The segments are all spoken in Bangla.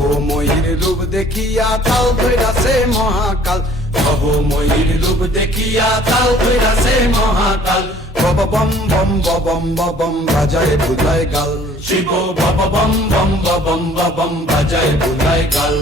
ভবময়ীর রূপ দেখিয়া তাল ধইরাছে মহাকাল, ভবময়ীর রূপ দেখিয়া তাল ধইরাছে মহাকাল। বব বম বম বম বম বাজায় বুলায় গাল, শিব বব বম বম বম বম বাজায় বুলায় গাল।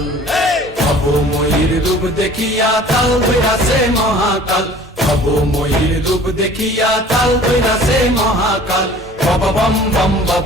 ভবময়ীর রূপ দেখিয়া তাল ধইরাছে মহাকাল, ভবময়ীর রূপ দেখিয়া তাল ধইরাছে মহাকাল। বব বম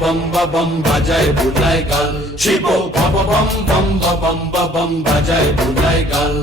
বম বম বাজায় বুলায় গাল, শিব বব বম বম বম বাজায় বুলায় গাল।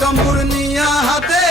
ডম্বুর নিয়া হাতে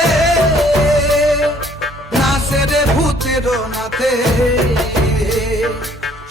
নাচে রে ভূতের নাথে,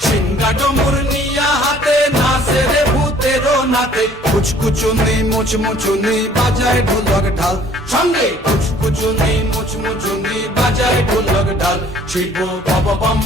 সিংহা ডম্বুর নিয়া হাতে নাচে রে ভূতের নাথে। কুচকুচুনি মুচমুচুনি বাজায় ঢোলক ঢাল, সঙ্গে কুচকুচুনি মুচমুচুনি বাজায় ঢোলক ঢাল। শিব বব বম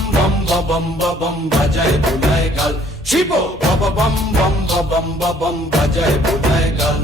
বম বম বাজায় বুলায় গাল, শিব বব বম বম বম বাজায় বুলায় গাল।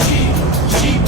শিব শিব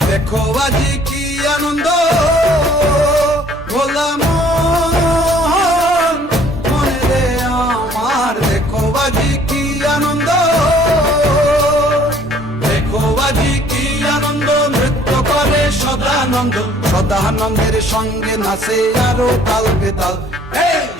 দেখো আজি কি আনন্দ ভোলা মন মনে রে আমার, দেখো আজি কি আনন্দ, দেখো আজি কি আনন্দ। নৃত্য করে সদানন্দ, সদানন্দের সঙ্গে নাচে আরো তাল বেতাল,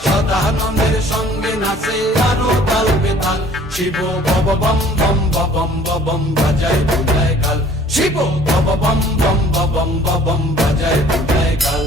সদানন্দের সঙ্গে নাচে আরো তাল বেতাল। শিব বব বম বম বাজায় বুলায় গাল, শিব বব বম বম বাজায় বুলায় গাল।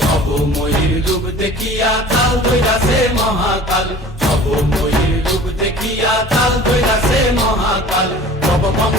ভবময়ীর রূপ দেখিয়া তাল ধইরাছে মহাকাল, ভবময়ীর রূপ দেখিয়া তাল ধইরাছে মহাকাল। বব বম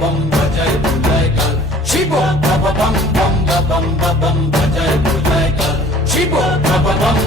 বম বাজায় বুলায় গাল, শিব বব বম বম বাজায় বুলায় গাল, শিব বব বম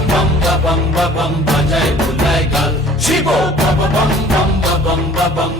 বম বাজায় বুলায় গাল, শিব বব বম বম